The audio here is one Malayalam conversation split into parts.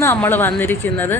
ഇന്ന് നമ്മൾ വന്നിരിക്കുന്നത്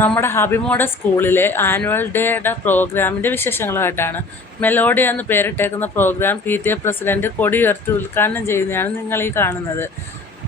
നമ്മുടെ ഹബിമോഡൽ സ്കൂളിലെ ആനുവൽ ഡേയുടെ പ്രോഗ്രാമിൻ്റെ വിശേഷങ്ങളുമായിട്ടാണ്. മെലോഡി എന്ന് പേരിട്ടേക്കുന്ന പ്രോഗ്രാം PTA പ്രസിഡന്റ് കൊടി ഉയർത്തി ഉദ്ഘാടനം ചെയ്യുന്നതാണ് നിങ്ങൾ ഈ കാണുന്നത്.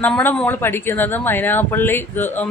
നമ്മുടെ മോൾ പഠിക്കുന്നത് മൈനാഗപ്പള്ളി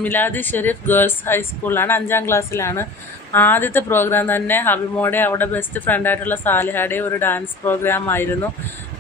മിലാദി ഷെരീഫ് ഗേൾസ് ഹൈസ്കൂളിലാണ്, 5ാം ക്ലാസ്സിലാണ്. ആദ്യത്തെ പ്രോഗ്രാം തന്നെ ഹബിമോടെ അവിടെ ബെസ്റ്റ് ഫ്രണ്ടായിട്ടുള്ള സാലിഹയുടെ ഒരു ഡാൻസ് പ്രോഗ്രാം ആയിരുന്നു.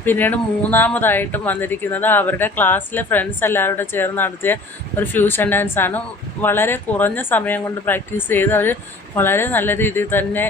പിന്നീട് മൂന്നാമതായിട്ടും വന്നിരിക്കുന്നത് അവരുടെ ക്ലാസ്സിലെ ഫ്രണ്ട്സ് എല്ലാവരും ചേർന്ന് നടത്തിയ ഒരു ഫ്യൂഷൻ ഡാൻസാണ്. വളരെ കുറഞ്ഞ സമയം കൊണ്ട് പ്രാക്ടീസ് ചെയ്ത് അവർ വളരെ നല്ല രീതിയിൽ തന്നെ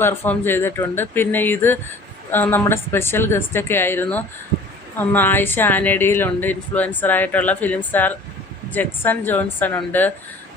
പെർഫോം ചെയ്തിട്ടുണ്ട്. പിന്നെ ഇത് നമ്മുടെ സ്പെഷ്യൽ ഗസ്റ്റൊക്കെ ആയിരുന്നു. ആയിഷ ആനഡിയിലുണ്ട്, ഇൻഫ്ലുവൻസറായിട്ടുള്ള ഫിലിം സ്റ്റാർ ജെക്സൺ ജോൺസൺ ഉണ്ട്,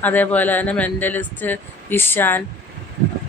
അതേപോലെ തന്നെ മെൻ്റലിസ്റ്റ് ഇഷാൻ,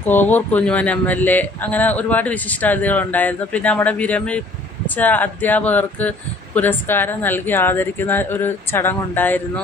കോവൂർ കുഞ്ഞുമൻ MLA, അങ്ങനെ ഒരുപാട് വിശിഷ്ടാതിഥികളുണ്ടായിരുന്നു. പിന്നെ നമ്മുടെ വിരമിച്ച അധ്യാപകർക്ക് പുരസ്കാരം നൽകി ആദരിക്കുന്ന ഒരു ചടങ്ങുണ്ടായിരുന്നു.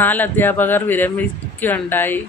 4 അധ്യാപകർ വിരമിക്കുകയുണ്ടായി.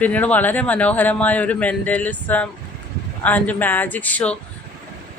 പിന്നീട് വളരെ മനോഹരമായ ഒരു mentalism and magic show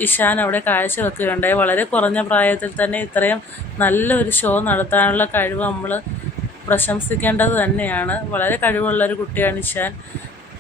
Ishan അവിടെ കാഴ്ചവെക്കുകയുണ്ടായി. വളരെ കുറഞ്ഞ പ്രായത്തിൽ തന്നെ ഇത്രയും നല്ലൊരു ഷോ നടത്താനുള്ള കഴിവ് നമ്മൾ പ്രശംസിക്കേണ്ടത് തന്നെയാണ്. വളരെ കഴിവുള്ളൊരു കുട്ടിയാണ് ഇഷാൻ.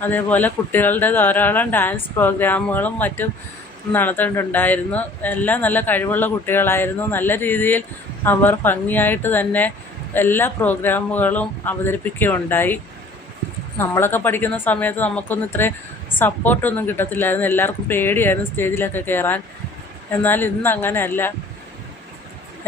അതേപോലെ കുട്ടികളുടെ ധാരാളം ഡാൻസ് പ്രോഗ്രാമുകളും മറ്റും നടത്തേണ്ടതുണ്ടായിരുന്നു. എല്ലാം നല്ല കഴിവുള്ള കുട്ടികളായിരുന്നു. നല്ല രീതിയിൽ അവർ ഭംഗിയായിട്ട് തന്നെ എല്ലാ പ്രോഗ്രാമുകളും അവതരിപ്പിക്കുകയുണ്ടായി. നമ്മളൊക്കെ പഠിക്കുന്ന സമയത്ത് നമുക്കൊന്നും ഇത്രയും സപ്പോർട്ടൊന്നും കിട്ടത്തില്ലായിരുന്നു. എല്ലാവർക്കും പേടിയായിരുന്നു സ്റ്റേജിലൊക്കെ കയറാൻ. എന്നാൽ ഇന്ന് അങ്ങനെയല്ല,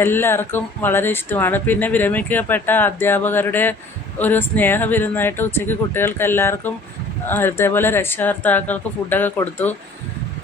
എല്ലാവർക്കും വളരെ ഇഷ്ടമാണ്. പിന്നെ വിരമിക്കപ്പെട്ട അധ്യാപകരുടെ ഒരു സ്നേഹവിരുന്നായിട്ട് ഉച്ചയ്ക്ക് കുട്ടികൾക്ക് എല്ലാവർക്കും അതേപോലെ രക്ഷകർത്താക്കൾക്ക് ഫുഡൊക്കെ കൊടുത്തു.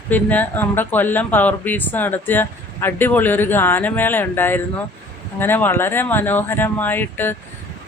പിന്നെ നമ്മുടെ കൊല്ലം പവർ ബീറ്റ്സ് നടത്തിയ അടിപൊളി ഒരു ഗാനമേള ഉണ്ടായിരുന്നു. അങ്ങനെ വളരെ മനോഹരമായിട്ട്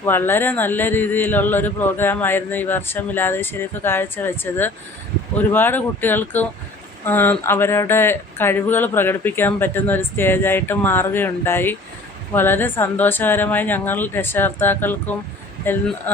വളരെ നല്ല രീതിയിലുള്ളൊരു പ്രോഗ്രാമായിരുന്നു ഈ വർഷം മിലാദി ഷെരീഫ് കാഴ്ചവെച്ചത്. ഒരുപാട് കുട്ടികൾക്ക് അവരുടെ കഴിവുകൾ പ്രകടിപ്പിക്കാൻ പറ്റുന്ന ഒരു സ്റ്റേജായിട്ട് മാറുകയുണ്ടായി. വളരെ സന്തോഷകരമായി ഞങ്ങൾ രക്ഷകർത്താക്കൾക്കും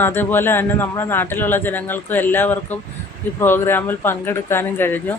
അതുപോലെ തന്നെ നമ്മുടെ നാട്ടിലുള്ള ജനങ്ങൾക്കും എല്ലാവർക്കും ഈ പ്രോഗ്രാമിൽ പങ്കെടുക്കാനും കഴിഞ്ഞു.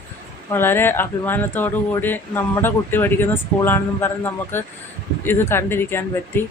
വളരെ അഭിമാനത്തോടു കൂടി നമ്മുടെ കുട്ടി പഠിക്കുന്ന സ്കൂളാണെന്നും പറഞ്ഞ് നമുക്ക് ഇത് കണ്ടിരിക്കാൻ പറ്റി.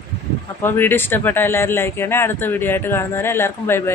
അപ്പോൾ വീഡിയോ ഇഷ്ടപ്പെട്ടാൽ എല്ലാവരും ലൈക്ക് ചെയ്യണേ. അടുത്ത വീഡിയോ ആയിട്ട് കാണുന്നവരെ എല്ലാവർക്കും ബൈ ബൈ.